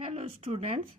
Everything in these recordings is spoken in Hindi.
Hello students,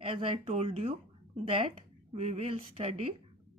as I told you that we will study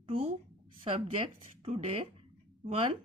two subjects today. One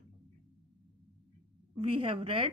we have read,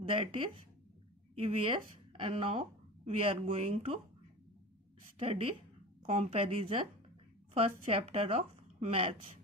that is EVS, and now we are going to study comparison, first chapter of maths.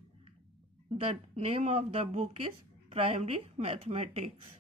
The name of the book is Primary Mathematics.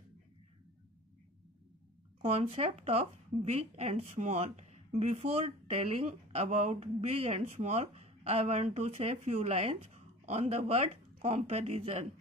Concept of big and small. Before telling about big and small, I want to say few lines on the word comparison.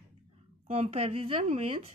Comparison means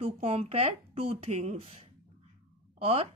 to compare two things, or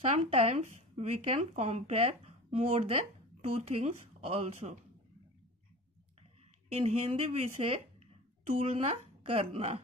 sometimes we can compare more than two things also. In Hindi we say तुलना करना,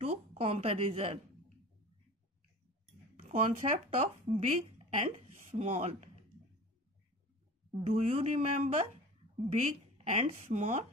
to comparison. Concept of big and small. Do you remember big and small?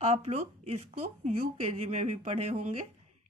आप लोग इसको UKG में भी पढ़े होंगे.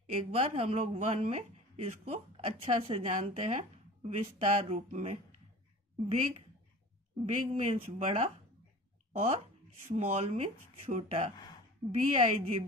एक बार हम लोग 1 में इसको अच्छा से जानते हैं विस्तार रूप में. बिग मीन्स बड़ा और स्मॉल मीन्स छोटा. BIG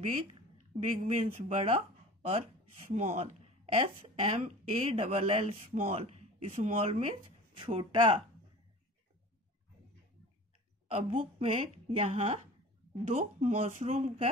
बिग मीन्स बड़ा और स्मॉल. SMALL स्मॉल मीन्स छोटा. अब बुक में यहाँ 2 मशरूम का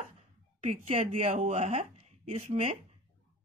पिक्चर दिया हुआ है. इसमें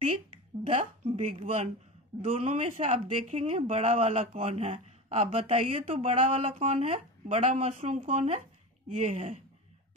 टिक द बिग वन. दोनों में से आप देखेंगे बड़ा वाला कौन है. आप बताइए तो बड़ा वाला कौन है, बड़ा मशरूम कौन है. ये है,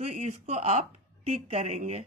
तो इसको आप टिक करेंगे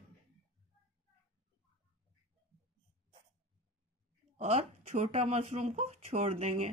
और छोटा मशरूम को छोड़ देंगे,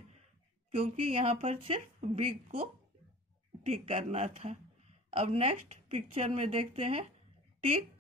क्योंकि यहाँ पर सिर्फ बिग को टिक करना था. अब नेक्स्ट पिक्चर में देखते हैं टिक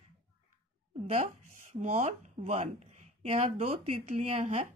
द स्मॉल वन. यहाँ 2 तितलियाँ हैं,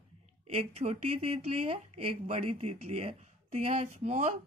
एक छोटी तितली है, एक बड़ी तितली है. तो यहाँ स्मॉल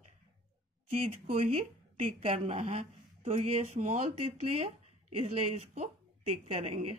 चीज को ही टिक करना है. तो ये स्मॉल तितली है, इसलिए इसको टिक करेंगे.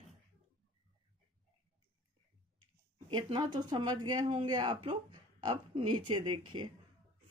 इतना तो समझ गए होंगे आप लोग. अब नीचे देखिए,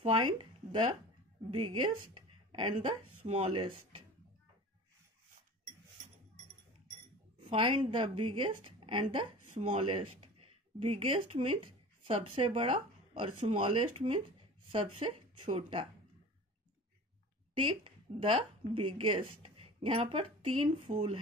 find the biggest and the smallest. Find the biggest and the smallest. Biggest means सबसे बड़ा और स्मॉलेस्ट मीन्स सबसे छोटा. Tick the biggest. यहाँ पर 3 फूल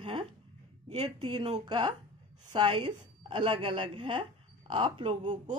हैं. ये तीनों का साइज अलग अलग है. आप लोगों को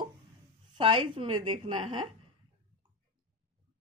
साइज में देखना है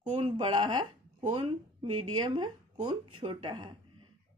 कौन बड़ा है, कौन मीडियम है, कौन छोटा है.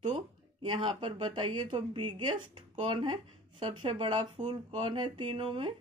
तो यहाँ पर बताइए तो बिगेस्ट कौन है, सबसे बड़ा फूल कौन है तीनों में.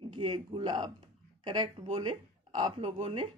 ये गुलाब. करेक्ट बोले आप लोगों ने.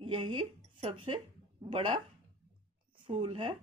यही सबसे बड़ा फूल है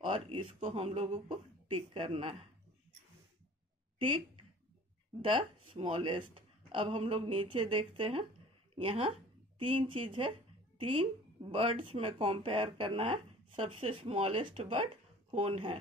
और इसको हम लोगों को टिक करना है. Tick the smallest. अब हम लोग नीचे देखते हैं. यहाँ 3 चीज है. 3 बर्ड्स में कंपेयर करना है. सबसे स्मॉलेस्ट बर्ड कौन है.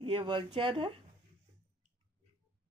ये वल्चर है,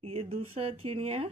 ये दूसरा चिड़िया है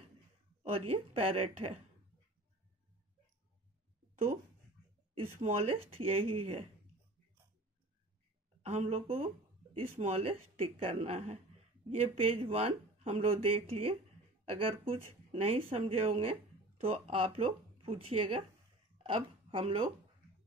और ये पैरट है. तो स्मॉलेस्ट यही है. हम लोग को स्मॉलेस्ट टिक करना है. ये पेज 1 हम लोग देख लिए. अगर कुछ नहीं समझे होंगे तो आप लोग पूछिएगा. अब हम लोग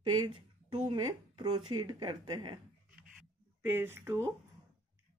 पेज 2 में प्रोसीड करते हैं. Page 2.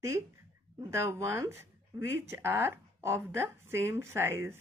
Tick the ones which are of the same size.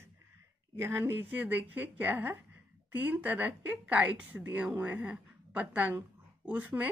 यहाँ नीचे देखिए क्या है. 3 तरह के काइट्स दिए हुए हैं, पतंग. उसमें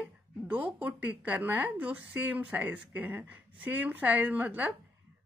2 को टिक करना है जो सेम साइज के हैं. सेम साइज मतलब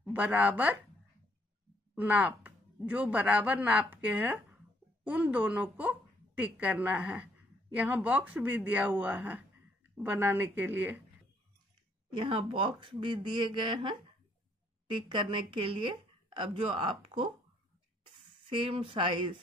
बराबर नाप. जो बराबर नाप के हैं उन दोनों को टिक करना है. यहाँ बॉक्स भी दिया हुआ है बनाने के लिए. यहाँ बॉक्स भी दिए गए हैं टिक करने के लिए. अब जो आपको सेम साइज,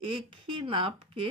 एक ही नाप के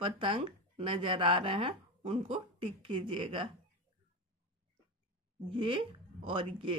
पतंग नजर आ रहे हैं उनको टिक कीजिएगा. ये और ये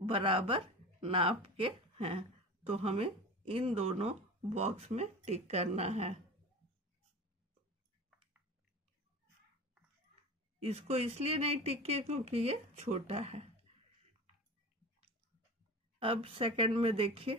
बराबर नाप के हैं, तो हमें इन दोनों बॉक्स में टिक करना है। इसको इसलिए नहीं टिक किया क्योंकि ये छोटा है। अब सेकंड में देखिए,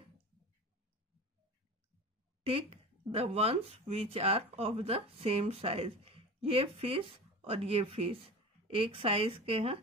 tick the ones which are of the same size. ये फिश और ये फिश एक साइज के हैं,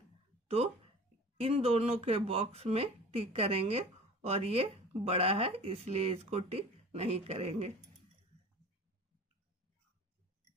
तो इन दोनों के बॉक्स में टिक करेंगे, और ये बड़ा है इसलिए इसको टिक नहीं करेंगे।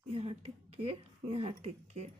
यहाँ टिक किए, यहाँ टिक किए,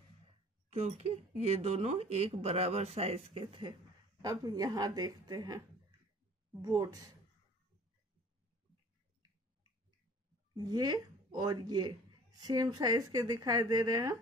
क्योंकि ये दोनों एक बराबर साइज के थे। अब यहाँ देखते हैं बोट्स, ये और ये सेम साइज के दिखाई दे रहे हैं,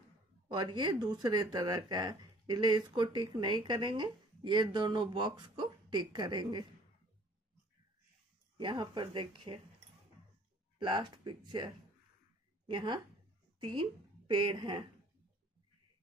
और ये दूसरे तरह का है, इसलिए इसको टिक नहीं करेंगे, ये दोनों बॉक्स को टिक करेंगे। यहाँ पर देखिए लास्ट पिक्चर, यहाँ 3 पेड़ हैं।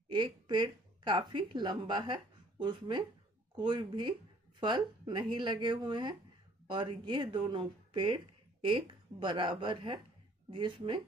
एक पेड़ काफी लंबा है, उसमें कोई भी फल नहीं लगे हुए हैं, और ये दोनों पेड़ एक बराबर है जिसमें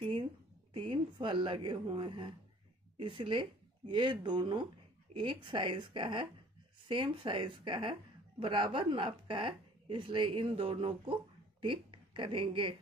3 फल लगे हुए हैं, इसलिए ये दोनों एक साइज का है, सेम साइज का है, बराबर नाप का है, इसलिए इन दोनों को टिक करेंगे।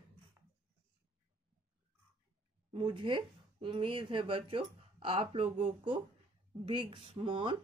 मुझे उम्मीद है बच्चों आप लोगों को बिग, स्मॉल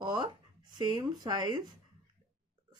और सेम साइज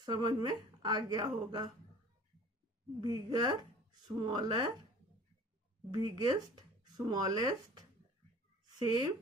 समझ में आ गया होगा। Bigger, smaller, biggest, smallest, same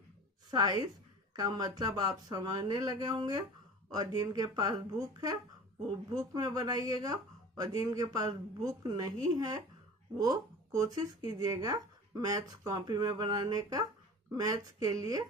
size का मतलब आप समझने लगे होंगे, और जिनके पास बुक है वो बुक में बनाइएगा, और जिनके पास बुक नहीं है वो कोशिश कीजिएगा मैथ्स कॉपी में बनाने का। मैथ्स के लिए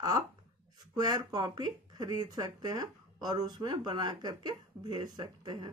आप स्क्वायर कॉपी खरीद सकते हैं और उसमें बना करके भेज सकते हैं।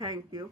Thank you.